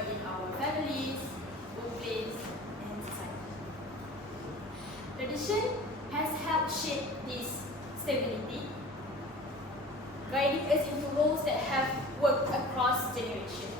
in our families, workplace, and society. Tradition has helped shape this stability, guiding us into roles that have worked across generations.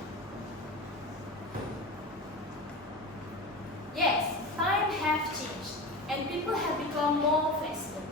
Yes, times have changed and people have become more flexible.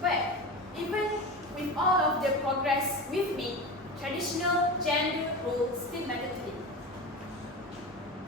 But even with all of the progress we've made, traditional gender roles still matter today.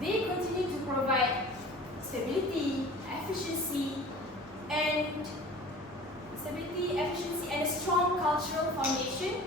They continue to provide stability, efficiency, and a strong cultural foundation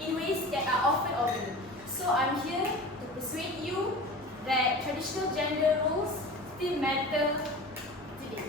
in ways that are often overlooked. So I'm here to persuade you that traditional gender roles still matter today.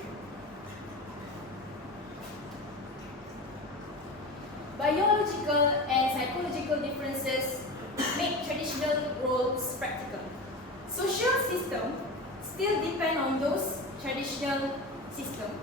Biological and psychological differences make traditional roles practical. Social systems still depend on those traditional systems.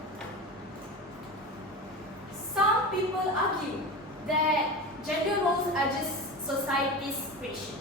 Some people argue that gender roles are just society's creation,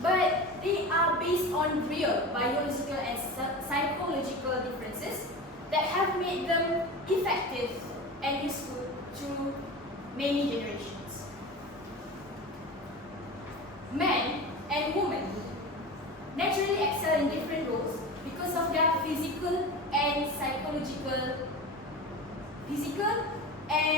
but they are based on real biological and psychological differences that have made them effective and useful through many generations. Men and women naturally excel in different roles because of their physical and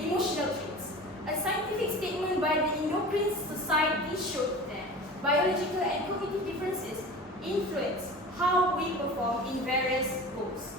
emotional traits. A scientific statement by the Endocrine Society showed that biological and cognitive differences influence how we perform in various roles.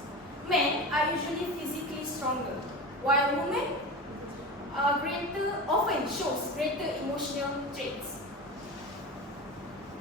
Men are usually physically stronger, while women often shows greater emotional traits.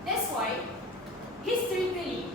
That's why historically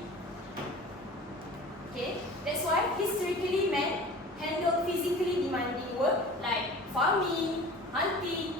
men handle physically demanding work like farming, hunting,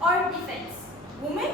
or defense. Women,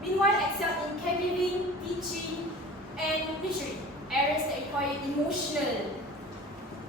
meanwhile, excel in caregiving, teaching, and nurturing, areas that require emotional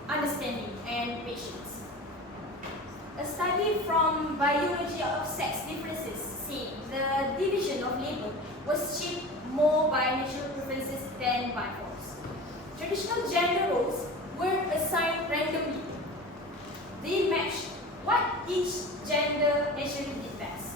understanding and patience. A study from Biology of Sex Differences said the division of labor was shaped more by natural preferences than by force. Traditional gender roles were assigned randomly. They matched what each gender naturally did best.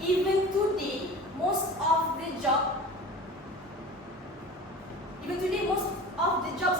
Even today, most of the jobs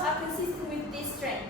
are consistent with this trend.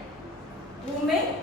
Women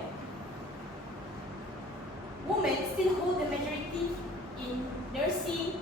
still hold the majority in nursing.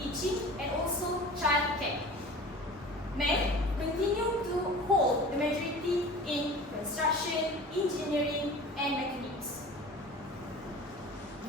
Teaching, and also childcare. Men continue to hold the majority in construction, engineering, and mechanics.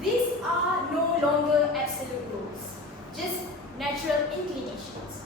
These are no longer absolute rules, just natural inclinations.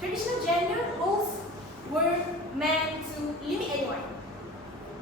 Traditional gender roles were meant to limit anyone.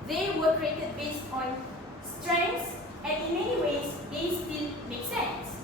They were created based on strengths, and in many ways, they still make sense.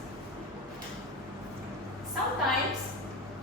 Sometimes,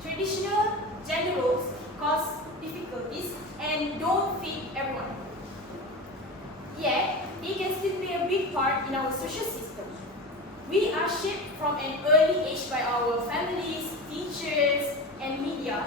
traditional gender roles cause difficulties and don't fit everyone. Yet, they can still play a big part in our social system. We are shaped from an early age by our families, teachers, and media.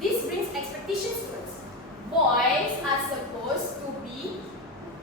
This brings expectations to us. Boys are supposed to be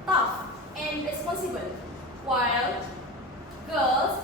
tough and responsible, while girls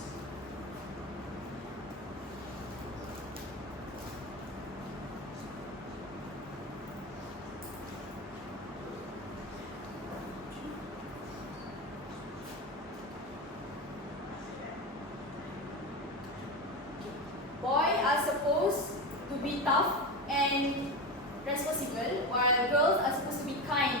girl, while girls are supposed to be kind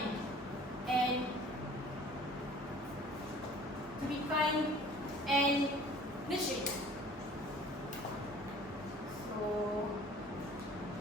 and nurturing. So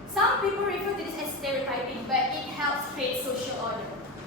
some people refer to this as stereotyping, but it helps create social order.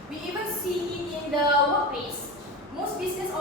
We even see it in the workplace. Most businesses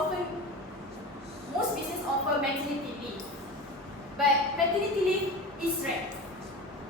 offer maternity leave, but paternity leave is rare.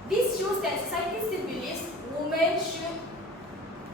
This shows that society still believes women should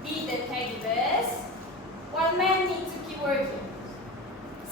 be the caregivers, while men need to keep working.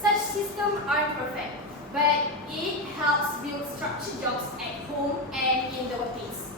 Such systems aren't perfect, but it helps build structured jobs at home and in the workplace.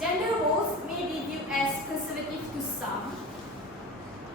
Gender roles may be viewed as conservative to some,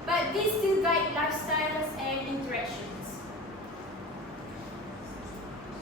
but they still guide lifestyles and interactions.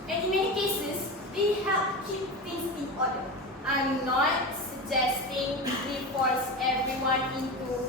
And in many cases, they help keep things in order. I'm not suggesting we force everyone into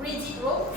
rigid roles.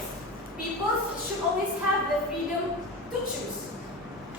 People should always have the freedom to choose.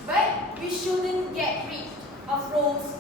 But we shouldn't get rid of roles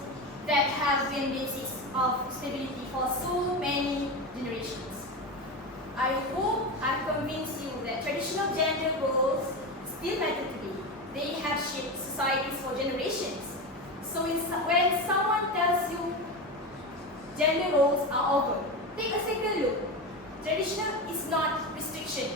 that have been basis of stability for so many generations. I hope I've convinced you that traditional gender roles still matter today. They have shaped societies for generations. So when someone tells you gender roles are over, take a second look. Traditional is not restriction.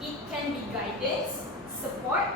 It can be guidance, support,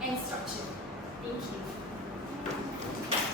and structure. Thank you.